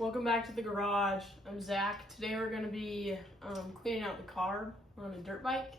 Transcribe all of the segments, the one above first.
Welcome back to the garage. I'm Zach. Today we're going to be cleaning out the carb on a dirt bike.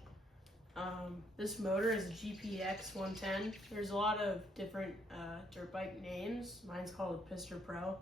This motor is a GPX 110. There's a lot of different dirt bike names. Mine's called a Pister Pro,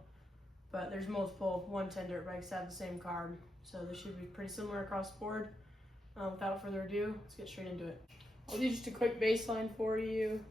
but there's multiple 110 dirt bikes that have the same carb, so this should be pretty similar across the board. Without further ado, let's get straight into it. I'll do just a quick baseline for you.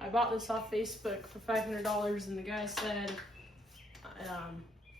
I bought this off Facebook for $500, and the guy said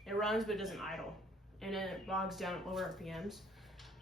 it runs but it doesn't idle, and it bogs down at lower RPMs.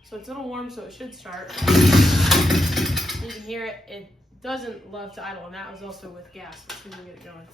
So it's a little warm, so it should start. You can hear it. It doesn't love to idle, and that was also with gas. Let's see if we can get it going.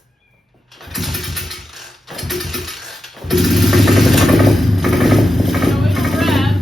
So it'll rev,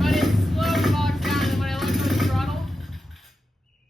but it's slow and bogs down, and when I look for the throttle,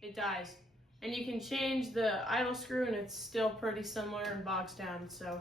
it dies. And you can change the idle screw, and it's still pretty similar and bogs down. So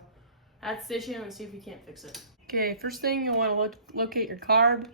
that's the issue. Let's see if we can't fix it. Okay, first thing you'll want to locate your carb.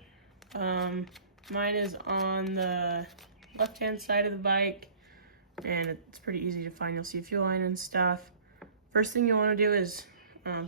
Mine is on the left-hand side of the bike, and it's pretty easy to find. You'll see a fuel line and stuff. First thing you want to do is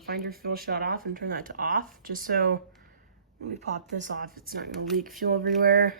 find your fuel shut off and turn that to off, just so when we pop this off, it's not going to leak fuel everywhere.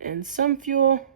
And some fuel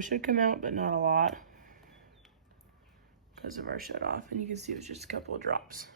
should come out, but not a lot because of our shut off. And you can see it was just a couple of drops.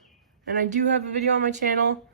And I do have a video on my channel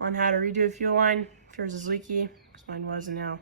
on how to redo a fuel line if yours is leaky, because mine was, and now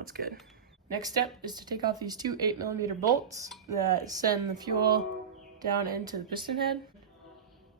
it's good. Next step is to take off these two 8mm bolts that send the fuel down into the piston head.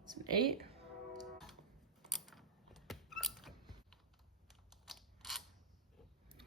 It's an 8.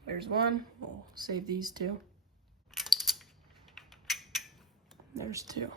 There's one. We'll save these two. There's two.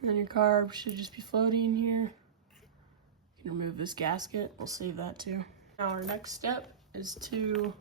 And then your carb should just be floating in here. You can remove this gasket. We'll save that too. Now our next step is to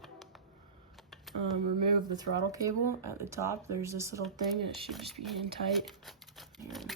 remove the throttle cable at the top. There's this little thing, and it should just be in tight. And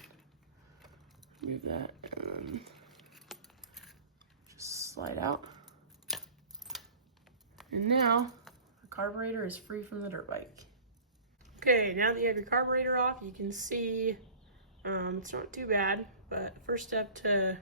remove that, and then just slide out. And now the carburetor is free from the dirt bike. Okay, now that you have your carburetor off, you can see it's not too bad, but first step to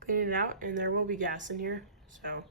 cleaning it out, and there will be gas in here, so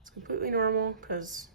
it's completely normal because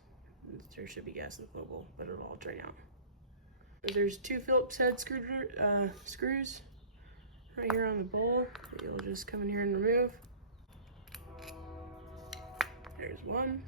there should be gas in the flow bowl, but it'll all drain out. There's two Phillips head screws right here on the bowl that you'll just come in here and remove. There's one.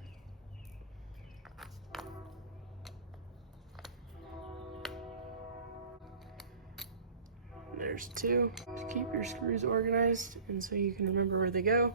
There's two. Just keep your screws organized and so you can remember where they go.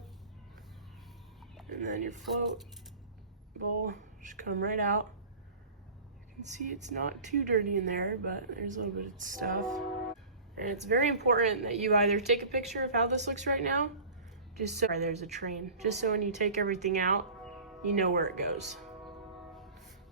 And then your float bowl should come right out. You can see it's not too dirty in there, but there's a little bit of stuff. And it's very important that you either take a picture of how this looks right now, just so there's a train, just so when you take everything out, you know where it goes.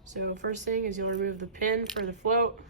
So first thing is you'll remove the pin for the float.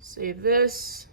Save this.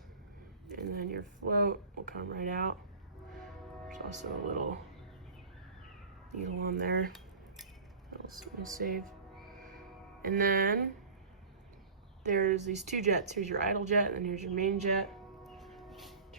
And then your float will come right out. There's also a little needle on there. We'll save. And then there's these two jets. Here's your idle jet, and then here's your main jet.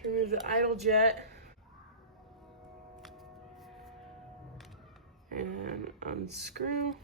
To remove the idle jet, and unscrew.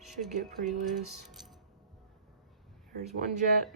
Should get pretty loose. Here's one jet.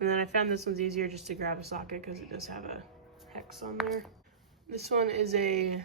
And then I found this one's easier just to grab a socket because it does have a hex on there. This one is a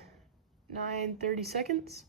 9/32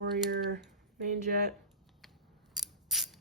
for your main jet.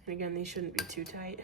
And again, these shouldn't be too tight.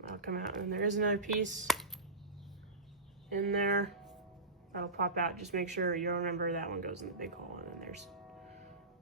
That'll come out, and there is another piece in there that'll pop out. Just make sure you'll remember that one goes in the big hole, and then there's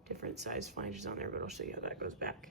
different size flanges on there, but I'll show you how that goes back.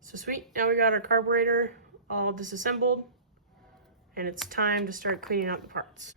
So sweet, now we got our carburetor all disassembled, and it's time to start cleaning out the parts.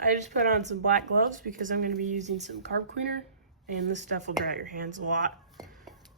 I just put on some black gloves because I'm going to be using some carb cleaner, and this stuff will dry out your hands a lot,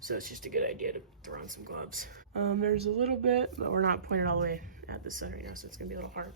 so it's just a good idea to throw on some gloves. There's a little bit, but we're not pointed all the way at the sun right now, so it's going to be a little hard.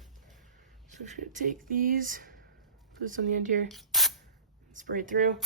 So I'm just going to take these, put this on the end here, spray it through.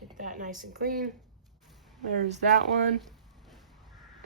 Get that nice and clean. There's that one.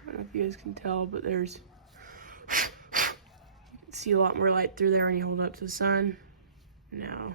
Don't know if you guys can tell, but there's, you can see a lot more light through there when you hold it up to the sun. Now,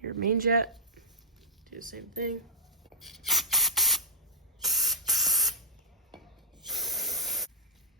your main jet, do the same thing.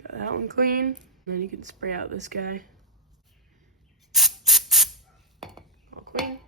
Got that one clean. And then you can spray out this guy. All clean.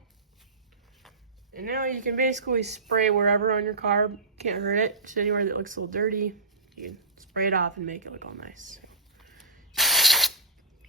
And now you can basically spray wherever on your carb. Can't hurt it. Just anywhere that looks a little dirty, you can spray it off and make it look all nice.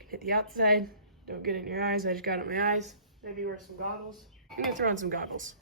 Hit the outside. Don't get it in your eyes. I just got it in my eyes. Maybe wear some goggles. I'm gonna throw on some goggles.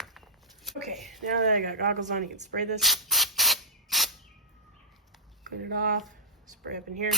Okay, now that I got goggles on, you can spray this. Clean it off. Spray up in here.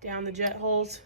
Down the jet holes.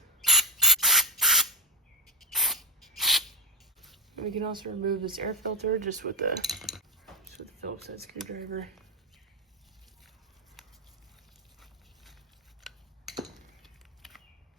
And we can also remove this air filter just with the Phillips head screwdriver.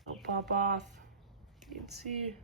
It'll pop off. You can see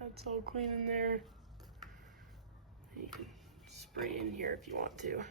that's all clean in there. You can spray in here if you want to.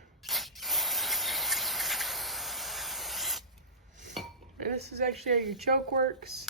And this is actually how your choke works.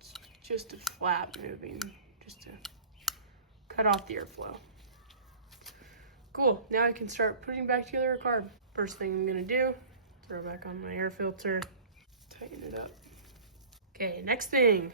It's just a flap moving, just to cut off the airflow. Cool, now I can start putting back together a carb. First thing I'm gonna do, throw back on my air filter, tighten it up. Okay, next thing.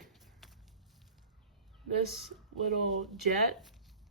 This little jet,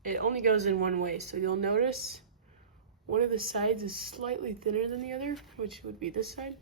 it only goes in one way, so you'll notice one of the sides is slightly thinner than the other, which would be this side.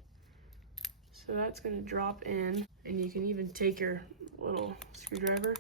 So that's gonna drop in, and you can even take your little screwdriver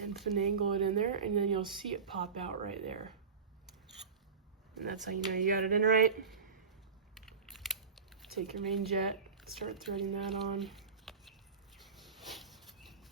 and finagle it in there, and then you'll see it pop out right there. And that's how you know you got it in right. Take your main jet, start threading that on.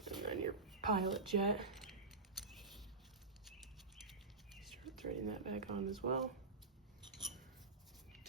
And then your pilot jet. Start threading that back on as well.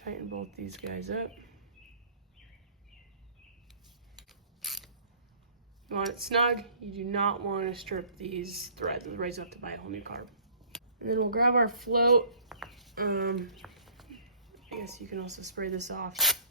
Tighten both these guys up. You want it snug. You do not want to strip these threads, otherwise you have to buy a whole new carb. And then we'll grab our float. I guess you can also spray this off.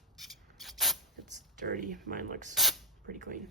It's dirty. Mine looks pretty clean.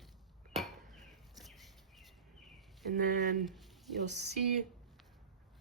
And then you'll see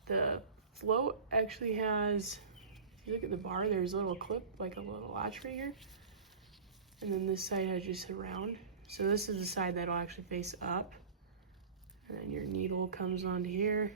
the float actually has, if you look at the bar, there's a little clip, like a little latch right here. And then this side has just a round. So this is the side that'll actually face up. And then your needle comes onto here.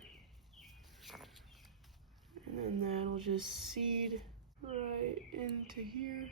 And then that'll just seed right into here.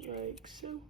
Like so.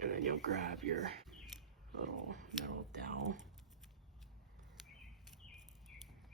And then you'll grab your little metal dowel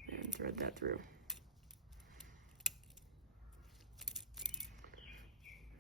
and thread that through.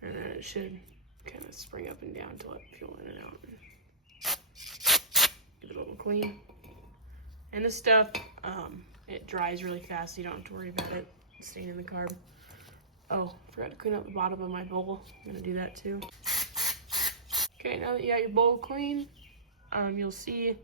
And then it should kind of spring up and down to let it fuel in and out. Give it a little clean. And this stuff, it dries really fast, so you don't have to worry about it staying in the carb. Oh, forgot to clean up the bottom of my bowl. I'm gonna do that too. Okay, now that you got your bowl clean, you'll see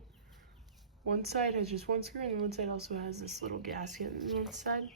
one side has just one screw, and one side also has this little gasket on one side.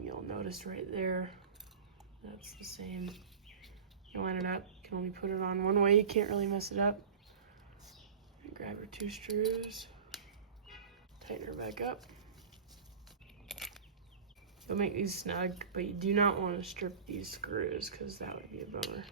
You'll notice right there, that's the same. You line it up, you can only put it on one way, you can't really mess it up. And grab your two screws, tighten her back up. You'll make these snug, but you do not want to strip these screws because that would be a bummer.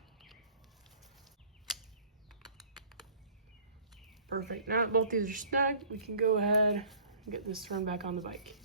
Perfect, now that both these are snug, we can go ahead and get this thrown back on the bike.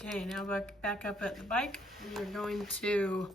Okay, now back up at the bike, and we're going to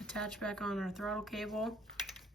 attach back on our throttle cable.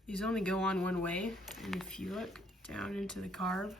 These only go on one way, and if you look down into the carb,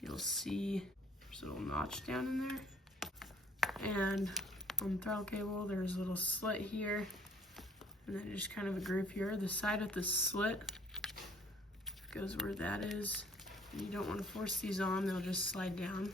you'll see there's a little notch down in there. And on the throttle cable, there's a little slit here, and then just kind of a groove here. The side of the slit goes where that is. And you don't want to force these on, they'll just slide down.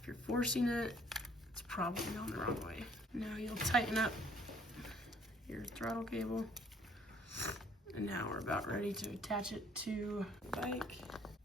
If you're forcing it, it's probably on the wrong way. Now you'll tighten up your throttle cable. And now we're about ready to attach it to the bike.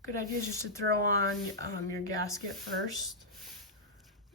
Good idea is just to throw on your gasket first.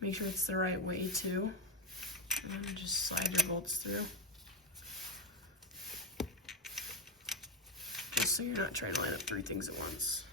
Make sure it's the right way too. And then just slide your bolts through. Just so you're not trying to line up 3 things at once.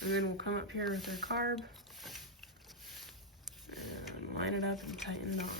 And then we'll come up here with our carb and line it up and tighten it on.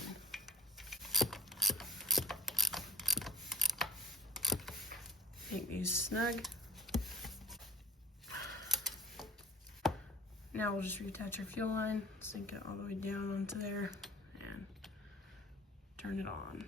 Make these snug. Now we'll just reattach our fuel line, sink it all the way down onto there, and turn it on.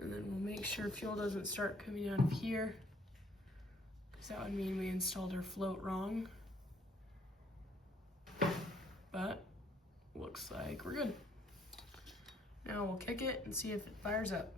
And then we'll make sure fuel doesn't start coming out of here, because that would mean we installed our float wrong. But looks like we're good. Now we'll kick it and see if it fires up.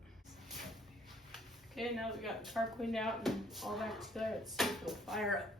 Okay, now that we got the carb cleaned out and all back together, let's see if it'll fire up.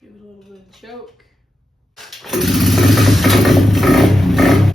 Give it a little bit of choke. I'm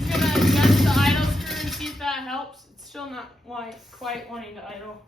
gonna adjust the idle screw and see if that helps. It's still not quite wanting to idle.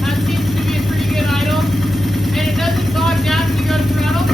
That seems to be a pretty good idle. And it doesn't bog down when you go to throttle.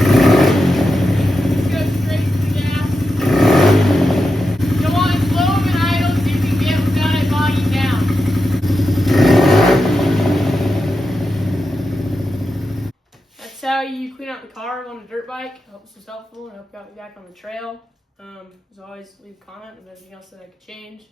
Just go straight to the gas. You want it slow and idle so you can get without it bogging down. That's how you clean out the carb on a dirt bike. I hope this was helpful and I hope you got me back on the trail. As always, leave a comment if there's anything else that I could change.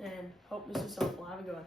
And hope this was helpful. Have a good one.